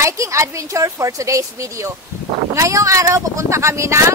hiking adventure for today's video. Ngayong araw, pupunta kami ng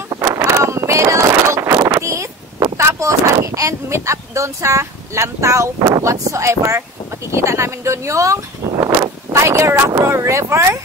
Middle Dog Teeth. Tapos, ang end meet up doon sa Lantaw whatsoever. Makikita namin doon yung Tiger Rock River,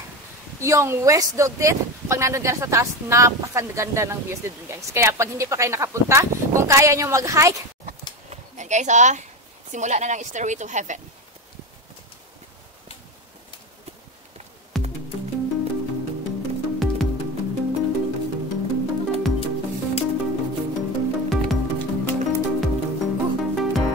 yung West Dog Teeth. Pag nandun ka na sa taas, napakaganda ng views din guys. Kaya pag hindi pa kayo nakapunta, kung kaya nyo mag-hike, yan guys simula na ng Stairway to Heaven.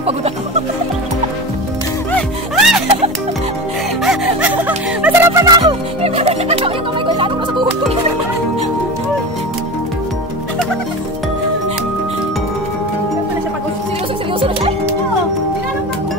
Pagod ako. Nasarapan ako! Yung kamay ko, lalo mo sa tuhod ko. Hindi pala siya pagod. Seryoso na siya? Oo. Dinaramdam ko.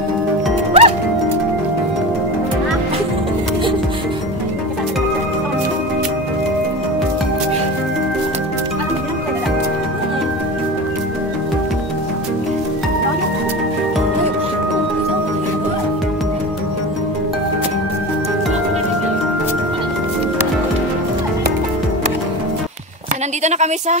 Nandito na kami sa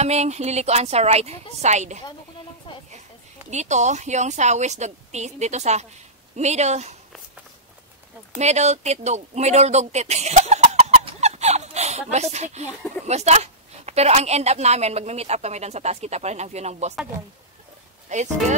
aming lilikuan sa right side. Dito, yung sa West Dog Teeth, dito sa Middle Dog Teeth. Basta, pero ang end up namin, magme-meet up kami doon sa taas. Kita pa rin ang view ng boss. Let's go!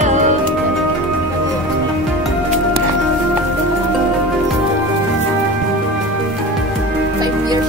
5 years.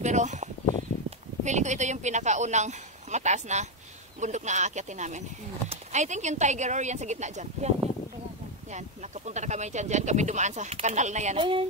Pero feeling ko ito yung pinakaunang mataas na bundok na aakyatin namin. I think yung Tiger Roar yan sa gitna dyan. Yan, nakapunta na kami dyan. Dyan kami dumaan sa kanal na yan. Dyan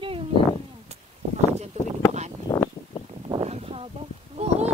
kami dumaan. Ang haba. Oo,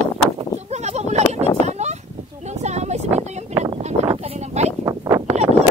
sobrang haba mula yan din sa ano? Doon sa may simento yung pinag-ano kaninang bike. Wala doon.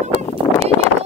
Yun yun o.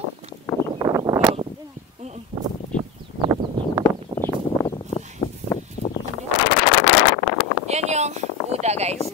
Yan yung Buddha guys.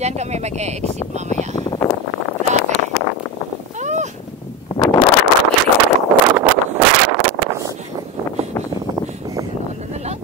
Diyan kami mag-e-exit mamaya. Grabe. Ano na lang.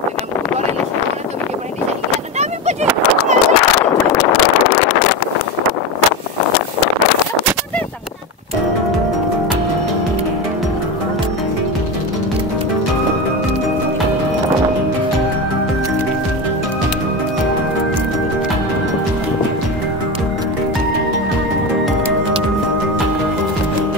Tingnan mo pa rin na siya. Wala tubig pa rin di siya hingihan. Ang dami pa dyan.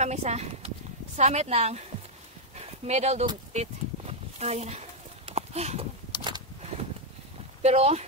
Kami sa summit ng Middle Dog Teeth. Ayun na. Pero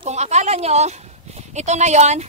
kung akala nyo ito na yon,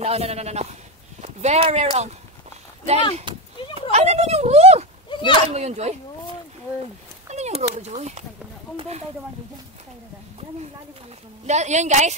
no. Very wrong. Dahil ano yung roar? Bilang mo yun, Joy? Ano yung roar, Joy? Kung doon tayo dumaan dyan, tayo na. Yan yung lalim na. Yan guys,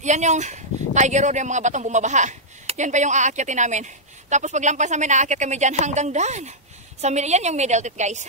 Yan yung Tiger Road, yung mga batong bumabaha. Yan pa yung aakyatin namin. Tapos paglampas namin, aakyat kami dyan hanggang daan. Yan yung middle teeth, guys.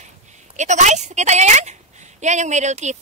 Ito, guys, kita nyo yan? Yan yung middle teeth.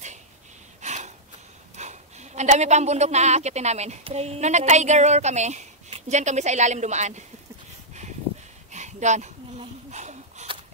Ang dami pang bundok na aakyatin namin. Nung nag-Tiger Road kami, dyan kami sa ilalim dumaan. Doon.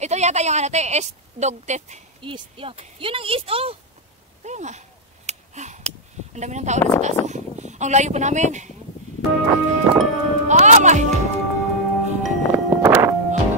Ito yata yung ano, East Dog Teeth. East, yeah. Yun ang east, oh! Kaya nga. Ang dami ng tao doon sa taas. Oh. Ang layo pa namin. Oh my!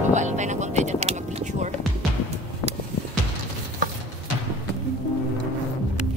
Bababa lang tayo ng konti dyan para mag-picture.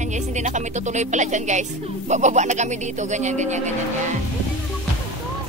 Yan guys, hindi na kami tutuloy pala dyan guys. Bababa na kami dito. Ganyan, ganyan, ganyan. Yan.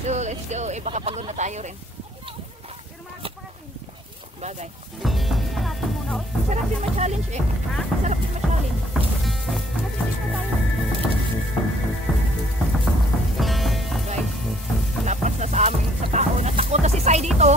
So, let's go. Eh, baka pagod na tayo rin. Bagay. Sarap yung ma-challenge eh. Ha? Sarap yung ma-challenge. Guys, lapas na sa amin sa tao. Natakot na si Sai dito.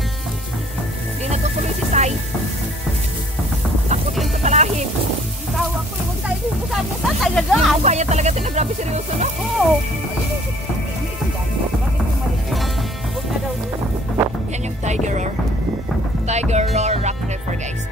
Hindi natutuloy si Sai. Takot yun sa palahim. Ang tawa ko, huwag tayo bubusan mo sa talaga. Kaya talaga sila, grabe seryoso na. Oo. May isang dami. Bakit pumalit na? Huwag na daw. Yan yung Tiger Roar Rock River guys.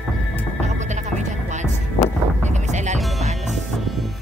Nakapunta na kami dyan once. Yan kami sa ilalim dumaan.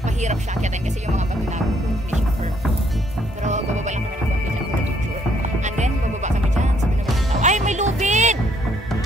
Mahirap siya akyatin kasi yung mga bato namin hindi siya firm. Pero bababa lang kami ng konti dyan for the picture. And then bababa kami dyan. Sabi naman ng tao, ay may lubid!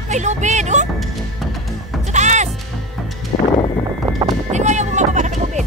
May lubid! Oh! Sa taas! Hindi mo yung bumababa na kalubid.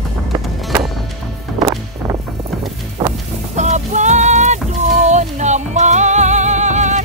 Sabado naman!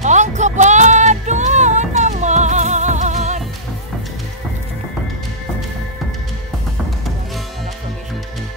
Ang kabado naman!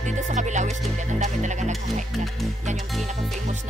Dito sa kabila, West Dugat, ang dami talaga nag-hike dyan. Yan yung pinaka-famous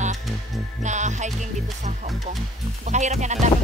na hiking dito sa Hong Kong. Baka hirap yan, ang dami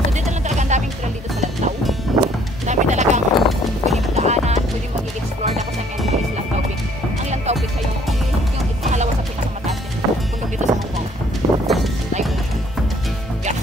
so dito lang talaga ang daming trail dito sa Lantaw. Dami talagang pwedeng magdaanan, pwedeng mag-explore. Tapos ang end is Lantaw Peak. Ang Lantaw Peak ay yung pangalawa sa pinakamataas din. Bundok dito sa Hong Kong. Like, yeah.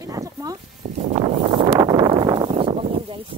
Pinasok mo? Gusto kong yun guys.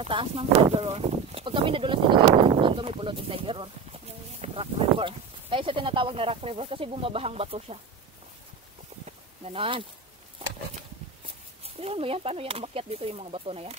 Sa taas ng Tiger Roar. Pag kami nadulas dito guys, doon kami pulot ng Tiger Roar. Rock River. Kaya siya tinatawag na Rock River kasi bumabahang bato siya. Ganon. Tignan mo yan. Paano yan umakyat dito yung mga bato na yan?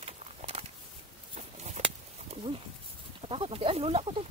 Uy. Patakot. Ay, lula ko to.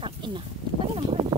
Tangin na. Tangin na mo rin.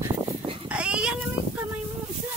Ay, yan naman yung kamay mo isa.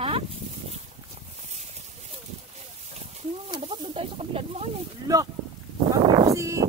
Ha? Dapat doon tayo sa kabila dumaan eh. Look! Bakit si...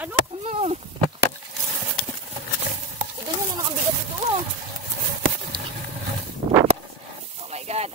Ano? Tignan mo naman ang bigat ito. Oh my God.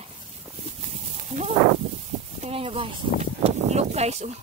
Tingnan nyo guys. Look guys. Oh.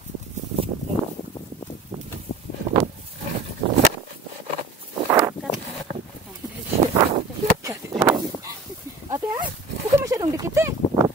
Ate ha? Huwag ka masyadong dikit eh.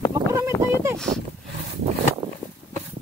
Makuramit tayo te.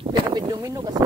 Piramid lumino kasi.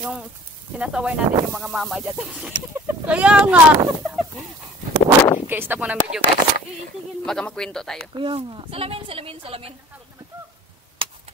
Yung sinasaway natin yung mga mama dyan. Kaya nga! Okay, stop mo ng video guys. Baka makwento tayo. Kaya nga. Salamin, salamin, salamin.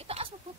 Itaas mo po.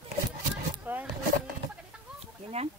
Ganyan.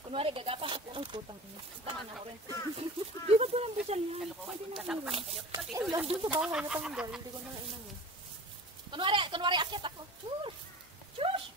Kunwari, gagapang ako. Ay, putang ina. Tama na ako rin. Di ba doon ang bisal yan? Pwede na rin. Ay, nandun sa bahay na tanggal. Hindi ko na inang eh. Kunwari, akyat ako. Chush! Chush!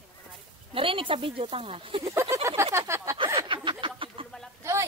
Narinig sa video, tanga. Joy!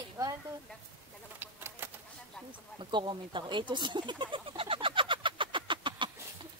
Magko-comment ako. Etos.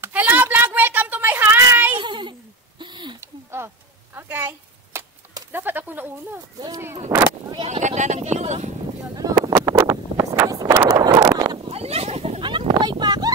Hello vlog! Welcome to my hi! Oh, okay. Dapat ako nauna. Ang ganda ng view. Ano? Anak, buhay pa ako!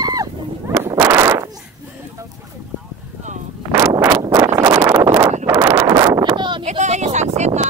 Ito ay yung sunset na.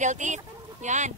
middle teeth. Yan.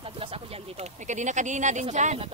Nadulas ako dyan dito. May kadina-kadina din dyan.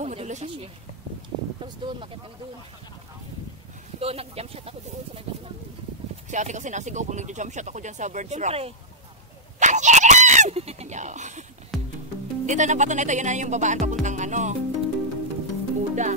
Oh, madulas yun. Tapos doon, makit kami doon. Doon, nag-jump shot ako doon sa may doon. Si ate kasi nasigaw pag nag-jump shot ako dyan sa Birds Rock. Siyempre. Yaw. Dito na bato na ito, yun na yung babaan papuntang ano, Buda.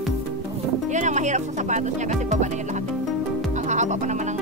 Yun ang mahirap sa sapatos niya kasi baba na yun lahat. Ang hahaba pa naman ng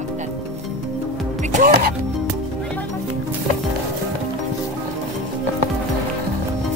magdad. Picture!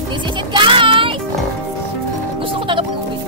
This is it, guys! Gusto ko talaga pag-uwi.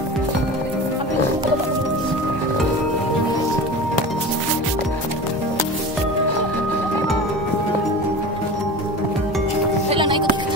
Kailan na ikot ka?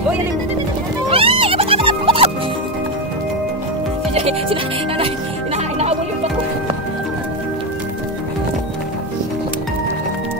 Oy, hinahabol yung bako.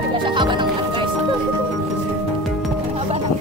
Wala siya haba ng ano, guys. Haba ng...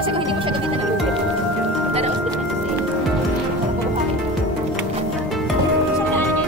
Kasi kung hindi ko siya gamitan ng lubid, dadaos din na kasi. Bubuhain. Saan na niya?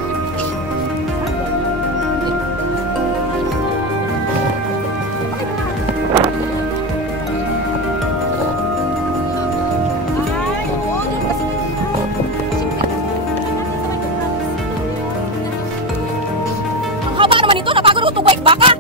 Ay, oo, doon kasi ang haba naman ito, napagod ko ito, wait, baka!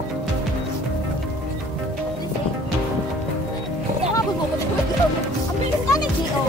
Ang bilis namin, Gio.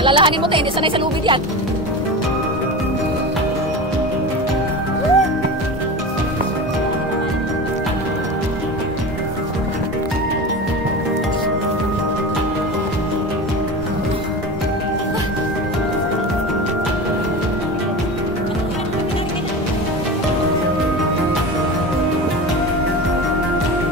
Alalahanin mo tayo, hindi sanay sa lubid yan.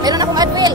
Meron akong Advil.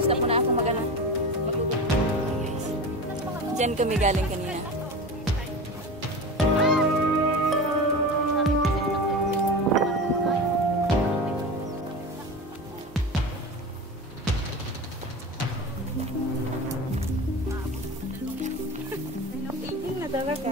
Stop muna akong magana. Diyan kami galing kanina.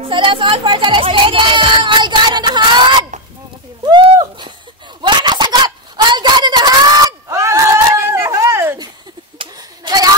So that's all for today's video. All God in the hood! Woo! Wala na sagot! All God in the hood! All God in the hood! Kaya,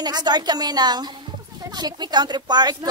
nag-start kami ng Shikpi Country Park to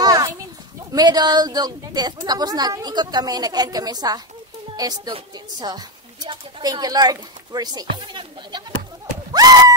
Middle Dugtit. Tapos nag-ikot kami, nag-end kami sa S Dugtit. So, thank you Lord, we're safe. Woo!